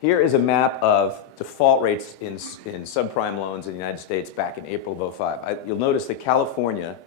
Here is a map of default rates in subprime loans in the United States back in April of '05. You'll notice that California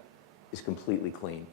is completely clean.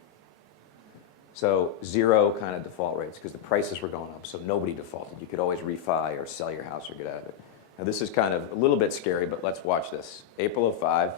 So zero kind of default rates because the prices were going up, so nobody defaulted. You could always refi or sell your house or get out of it. Now this is kind of a little bit scary, but let's watch this. April of '05,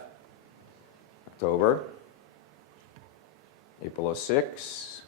October, April of '06,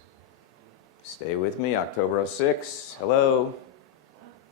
stay with me, October of '06, hello.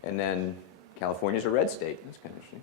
And then California's a red state. That's kind of interesting.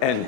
And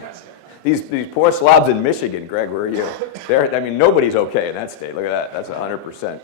these poor slobs in Michigan, Greg, where are you? I mean, nobody's okay in that state. Look at that. That's 100%.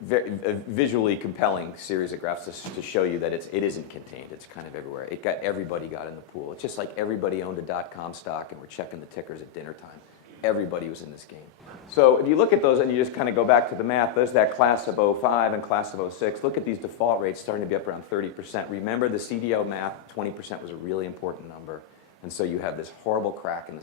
Very, a visually compelling series of graphs to show you that it isn't contained. It's kind of everywhere. Everybody got in the pool. It's just like everybody owned a dot-com stock and we're checking the tickers at dinner time. Everybody was in this game. So if you look at those and you just kind of go back to the math, there's that class of '05 and class of '06. Look at these default rates starting to be up around 30%. Remember the CDO math, 20% was a really important number. And so you have this horrible crack in the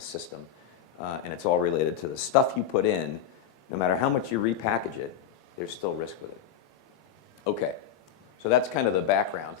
system. And it's all related to the stuff you put in. No matter how much you repackage it, there's still risk with it. Okay, so that's kind of the background.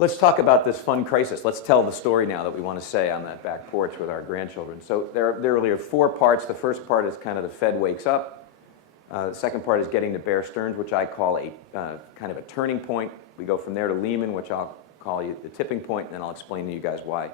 Let's talk about this fun crisis. Let's tell the story now that we want to say on that back porch with our grandchildren. So there really are 4 parts. The first part is kind of the Fed wakes up. The second part is getting to Bear Stearns, which I call a kind of a turning point. We go from there to Lehman, which I'll call you the tipping point, and then I'll explain to you guys why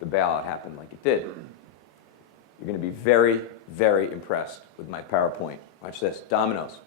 the bailout happened like it did. You're going to be very, very impressed with my PowerPoint. Watch this. Dominoes.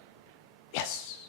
Yes.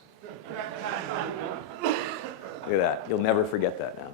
Look at that. You'll never forget that now.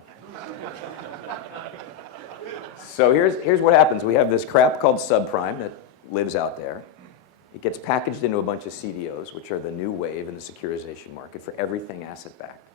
So here's what happens. We have this crap called subprime that lives out there. It gets packaged into a bunch of CDOs, which are the new wave in the securitization market for everything asset-backed.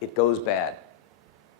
It goes bad.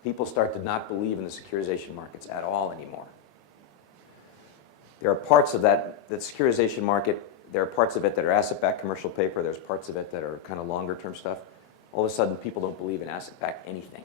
People start to not believe in the securitization markets at all anymore. There are parts of that securitization market, there are parts of it that are asset-backed commercial paper, there's parts of it that are kind of longer-term stuff. All of a sudden, people don't believe in asset-backed anything.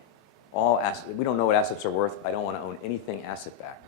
We don't know what assets are worth. I don't want to own anything asset-backed.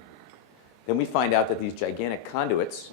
Then we find out that these gigantic conduits,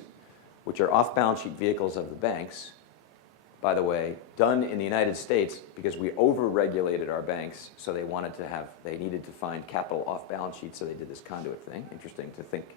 which are off-balance sheet vehicles of the banks, by the way, done in the United States because we over-regulated our banks, so they needed to find capital off-balance sheet, so they did this conduit thing. Interesting to think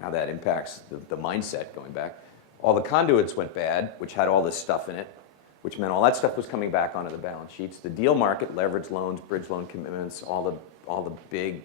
how that impacts the mindset going back. All the conduits went bad, which had all this stuff in it, which meant all that stuff was coming back onto the balance sheets. The deal market, leveraged loans, bridge loan commitments, all the big,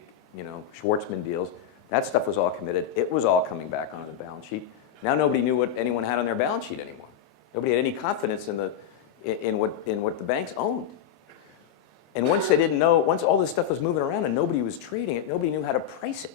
Schwartzman deals, that stuff was all committed. It was all coming back onto the balance sheet. Now nobody knew what anyone had on their balance sheet anymore. Nobody had any confidence in what the banks owned. And once all this stuff was moving around and nobody was trading it, nobody knew how to price it.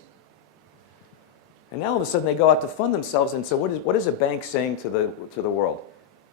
And now all of a sudden they go out to fund themselves, and so what is a bank saying to the world?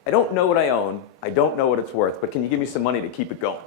I don't know what I own, I don't know what it's worth, but can you give me some money to keep it going?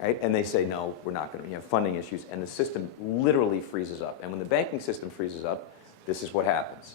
Right? And they say, no, we're not going to. You have funding issues, and the system literally freezes up. And when the banking system freezes up, this is what happens.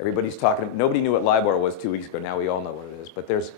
Everybody's talking, nobody knew what LIBOR was 2 weeks ago, now we all know what it is. But there's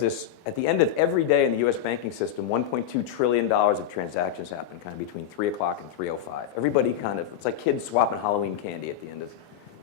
this, at the end of every day in the US banking system, $1.2 trillion of transactions happen kind of between 3 o'clock and 3:05. Everybody it's like kids swapping Halloween candy at the end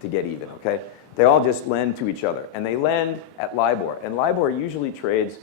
to get even, okay? They all just lend to each other, and they lend at LIBOR. And LIBOR usually trades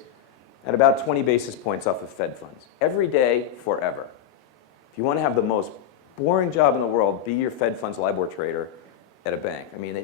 at about 20 basis points off of Fed funds. Every day, forever. If you want to have the most boring job in the world, be your Fed funds LIBOR trader at a bank. I mean,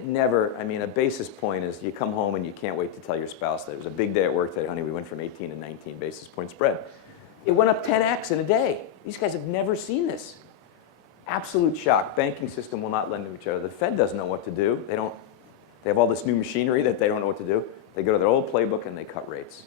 a basis point is you come home and you can't wait to tell your spouse that it was a big day at work today, honey, we went from 18 to 19 basis point spread. It went up 10x in a day. These guys have never seen this. Absolute shock. Banking system will not lend to each other. The Fed doesn't know what to do. They have all this new machinery that they don't know what to do. They go to their old playbook and they cut rates.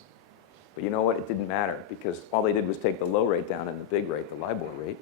But you know what? It didn't matter because all they did was take the low rate down and the big rate, the LIBOR rate,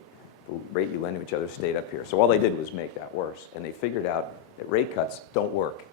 the rate you lend to each other, stayed up here. So all they did was make that worse. And they figured out that rate cuts don't work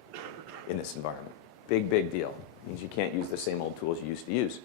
in this environment. Big, big deal. It means you can't use the same old tools you used to use.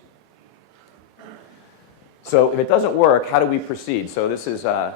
So if it doesn't work, how do we proceed? So this is, I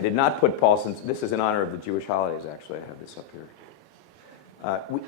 did not put Paulson's, this is in honor of the Jewish holidays, actually. I have this up here.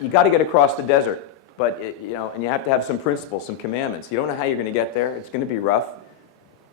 You got to get across the desert, but and you have to have some principles, some commandments. You don't know how you're going to get there. It's going to be rough.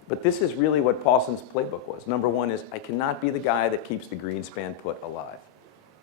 But this is really what Paulson's playbook was. Number one is, I cannot be the guy that keeps the Greenspan put alive.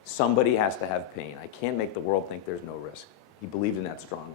Somebody has to have pain. I can't make the world think there's no risk. He believed in that strongly.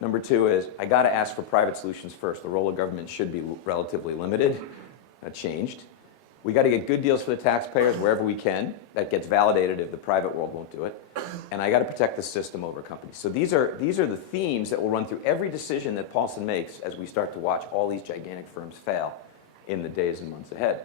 Number two is, I got to ask for private solutions first. The role of government should be relatively limited. That changed. We got to get good deals for the taxpayers wherever we can. That gets validated if the private world won't do it. And I got to protect the system over companies. So these are the themes that will run through every decision that Paulson makes as we start to watch all these gigantic firms fail in the days and months ahead.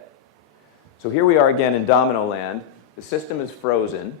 So here we are again in domino land. The system is frozen.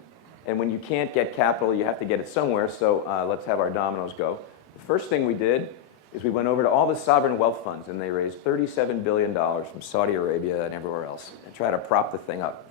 And when you can't get capital, you have to get it somewhere. So let's have our dominoes go. The first thing we did is we went over to all the sovereign wealth funds, and they raised $37 billion from Saudi Arabia and everywhere else and try to prop the thing up.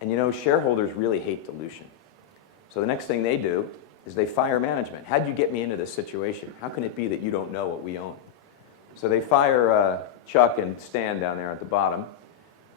And you know, shareholders really hate dilution. So the next thing they do is they fire management. How'd you get me into this situation? How can it be that you don't know what we own? So they fire Chuck and Stan down there at the bottom.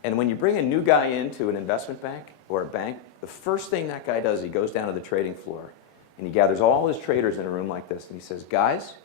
And when you bring a new guy into an investment bank or a bank, the first thing that guy does, he goes down to the trading floor and he gathers all his traders in a room like this and he says, guys,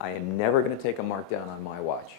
I am never going to take a markdown on my watch.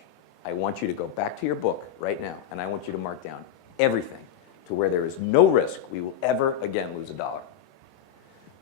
I want you to go back to your book right now, and I want you to mark down everything to where there is no risk we will ever again lose a dollar.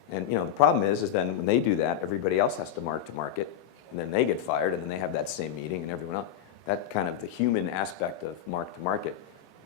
And you know, the problem is then when they do that, everybody else has to mark to market, and then they get fired, and then they have that same meeting, and everyone else. That kind of the human aspect of mark to market,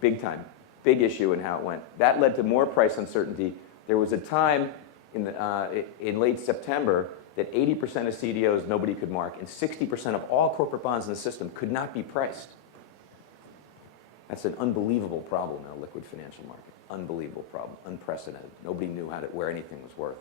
big time, big issue in how it went. That led to more price uncertainty. There was a time in late September that 80% of CDOs nobody could mark, and 60% of all corporate bonds in the system could not be priced. That's an unbelievable problem in a liquid financial market. Unbelievable problem, unprecedented. Nobody knew where anything was worth.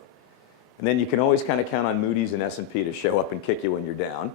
And then you can always kind of count on Moody's and S&P to show up and kick you when you're down.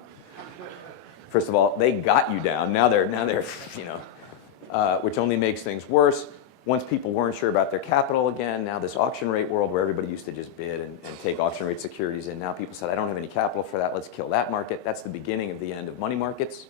First of all, they got you down. Now they're you know, which only makes things worse. Once people weren't sure about their capital again, now this auction rate world where everybody used to just bid and take auction rate securities in, now people said, I don't have any capital for that, let's kill that market. That's the beginning of the end of money markets.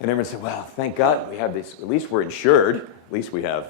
And everyone said, well, thank God we have this, at least we're insured, at least we have,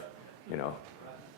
you know,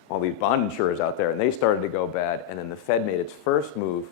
all these bond insurers out there, and they started to go bad, and then the Fed made its first move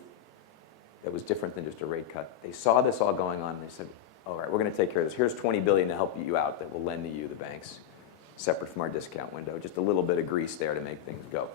that was different than just a rate cut. They saw this all going on, and they said, all right, we're going to take care of this. Here's $20 billion to help you out that will lend to you, the banks, separate from our discount window, just a little bit of grease there to make things go.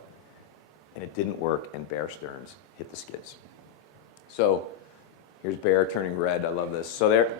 And it didn't work, and Bear Stearns hit the skids. So here's Bear turning red. I love this. So there,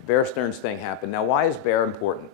the Bear Stearns thing happened. Now, why is Bear important?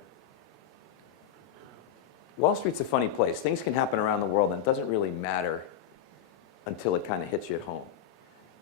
Wall Street's a funny place. Things can happen around the world, and it doesn't really matter until it kind of hits you at home.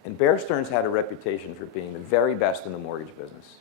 And Bear Stearns had a reputation for being the very best in the mortgage business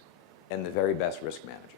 and the very best risk manager.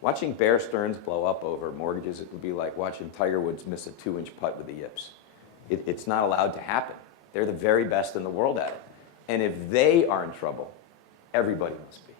Watching Bear Stearns blow up over mortgages, it would be like watching Tiger Woods miss a 2-inch putt with the yips. It's not allowed to happen. They're the very best in the world at it. And if they are in trouble, everybody must be.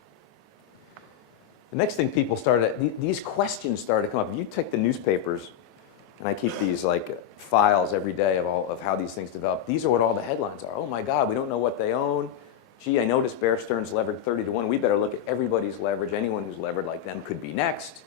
The next thing people started, these questions started to come up. If you take the newspapers, and I keep these like files every day of how these things develop, these are what all the headlines are. Oh my God, we don't know what they own. Gee, I noticed Bear Stearns levered 30 to 1. We better look at everybody's leverage. Anyone who's levered like them could be next.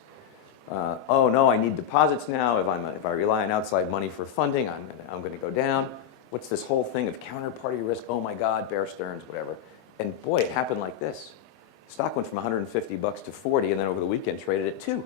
Oh no, I need deposits now. If I rely on outside money for funding, I'm going to go down. What's this whole thing of counterparty risk? Oh my God, Bear Stearns, whatever. And boy, it happened like this. Stock went from 150 bucks to 40, and then over the weekend traded at 2.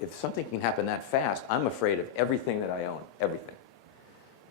If something can happen that fast, I'm afraid of everything that I own, everything.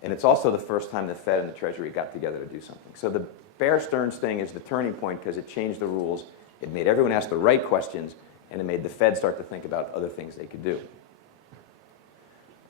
And it's also the first time the Fed and the Treasury got together to do something. So the Bear Stearns thing is the turning point because it changed the rules. It made everyone ask the right questions, and it made the Fed start to think about other things they could do.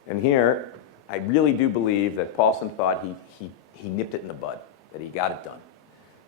And here, I really do believe that Paulson thought he nipped it in the bud, that he got it done.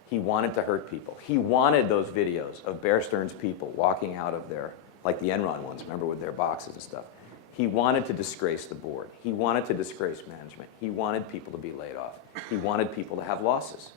He wanted to hurt people. He wanted those videos of Bear Stearns people walking out of there, like the Enron ones, remember, with their boxes and stuff. He wanted to disgrace the board. He wanted to disgrace management. He wanted people to be laid off. He wanted people to have losses.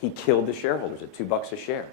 He killed the shareholders at $2 a share.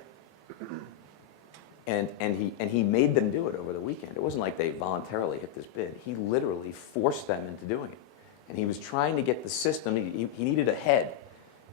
And he made them do it over the weekend. It wasn't like they voluntarily hit this bid. He literally forced them into doing it. And he was trying to get the system, he needed a head.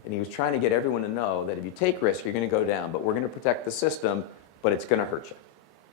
And he was trying to get everyone to know that if you take risk, you're going to go down, but we're going to protect the system, but it's going to hurt you.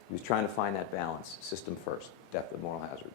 He was trying to find that balance, system first, death of moral hazard.